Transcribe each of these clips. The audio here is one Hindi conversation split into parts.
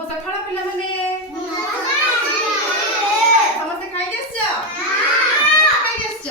शुभ सकाळ पिलाମାନେ ସମସ୍ତେ ଖାଇକି ଆସିଛ ଖାଇକି ଆସିଛ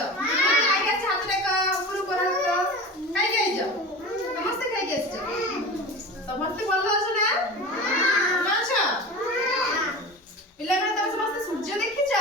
ଖାଇକି ଆସିଛ ହାତ ଦେଖ ଉପରୁ କର ହାତ ଖାଇକି ଆସିଛ ସମସ୍ତେ ଖାଇକି ଆସିଛ ସମସ୍ତେ ଭଲ ଅଛ ନା ଅଛ ପିଲାମାନେ ତମେ ସମସ୍ତେ ସୂର୍ଯ୍ୟ ଦେଖିଛ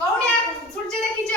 କୋଉଠି ସୂର୍ଯ୍ୟ ଦେଖିଛ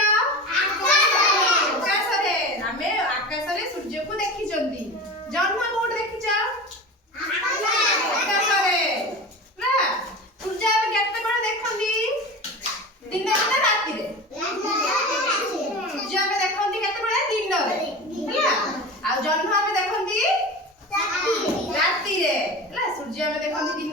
ଆକାଶରେ ଆମେ ଆକାଶରେ ସୂର୍ଯ୍ୟକୁ ଦେଖିଛନ୍ତି ଜହ୍ନ କୋଉଠି ଦେଖିଛ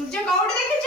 सूर्य कौट देखिछ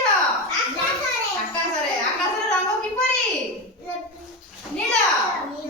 आकाशरे आकाशर रंग किपरि नील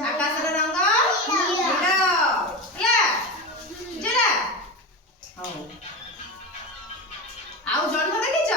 आकाशर रंग नील ହେଲା ବୁଝିଲା ହଉ ଆଉ ଜହ୍ନ ଦେଖିଛ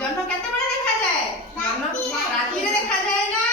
ଜହ୍ନ କେତେବେଳେ ଦେଖା ଯାଏ ଜହ୍ନ ରାତିରେ ଦେଖା ଯାଏ ନା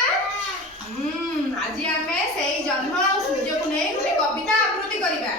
ଆଜି ଆମେ ସେଇ ଜହ୍ନ ଆଉ ସୂର୍ଯ୍ୟକୁ ନେଇ ଗୋଟେ କବିତା ଆବୃତ୍ତି କରିବା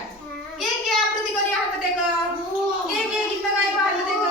କିଏ ଆବୃତ୍ତି କରିବା ହାତ ଦେଖ କିଏ ଗୀତ ଗାଇବ ହାତ ଦେଖ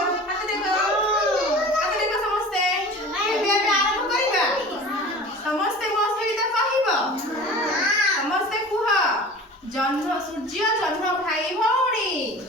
जन्म सूर्य जन्म भाई भौणी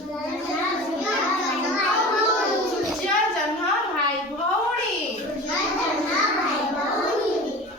सूर्य जन्म भाई भौणी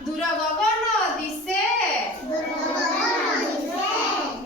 दूर गगन दिसे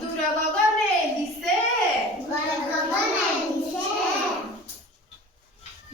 दूर गगन दिसे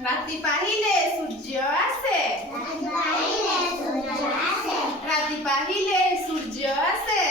राति पाहिले सूर्य आसे राति पाहिले सूर्य आसे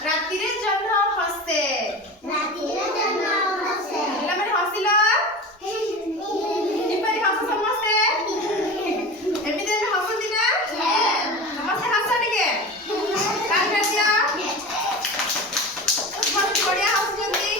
रातिरे जन्म हसे पिलाମାନେ ହସିଲ କିପରି ହସ ସମସ୍ତେ ଏମିତି ଆମେ ହସନ୍ତି ନା ସମସ୍ତେ ହସ ଟିକେ କାହିଁକି ଆସିଲ ବହୁତ ବଢିଆ ହସୁଛନ୍ତି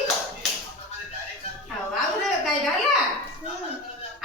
ଆଉ ଥରେ ଗାଇବା ହେଲା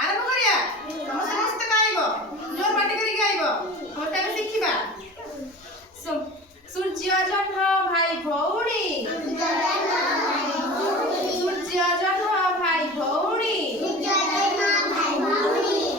ଆରମ୍ଭ କରିବା ସମସ୍ତେ ସମସ୍ତେ ଗାଇବ ଜୋର ପାଟି କରି ଗାଇବ ସମସ୍ତେ ଆମେ ଶିଖିବା सूर्य जन्म भाई भौणी सूर्य जन्म भाई भौणी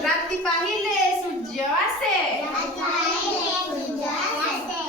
राति पाहिले सूर्य आसे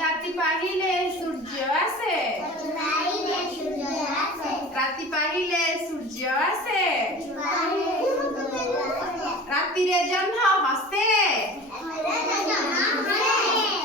राति पाहिले सूर्य आसे राति पाहिले सूर्य आसे रातिरे जन्म हसे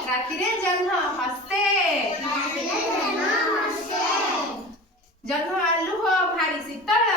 रातिरे जन्म हसे जन्म आलुह भारी शीतल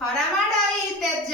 खरा माडई तेज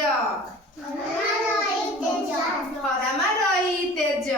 खरा माडई तेज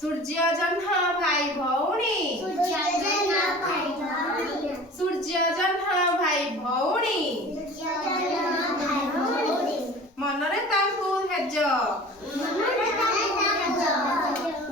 सूर्य जन्म भाई भौणी सूर्य जन्म भाई भौणी मनरे तांकु हेज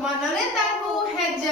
मनरे तांकु हेज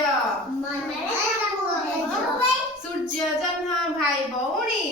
सूर्य जन्म भाई भौणी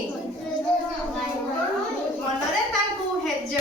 मनरे तांकु हेज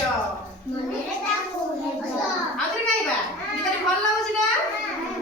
आउथरे गाइबा गीतरे भल लागुछि ना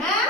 हां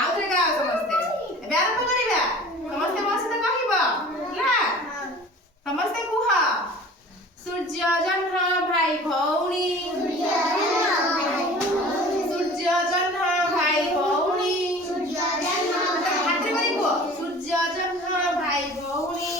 आउथरे गाओ समस्ते एबे आरंभ करिबा समस्ते ମୋ ସହିତ କହିବ ହେଲା समस्ते कुह सूर्य जन्म भाई भौणी सूर्य जन्म भाई भौणी हातरे करिबो सूर्य जन्म भाई भौणी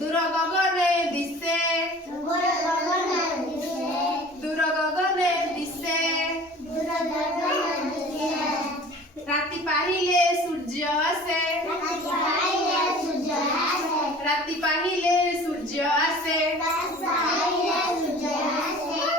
दूर गगने दिसे दूर गगने दिसे राति पाहिले सूर्य आसे राति पाहिले सूर्य आसे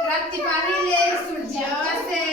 राति पाहिले सूर्य आसे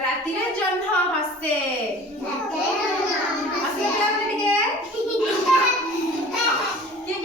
रातिरे जन्म हसे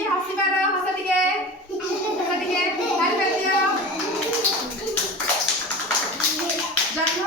हसे ଆସିବାର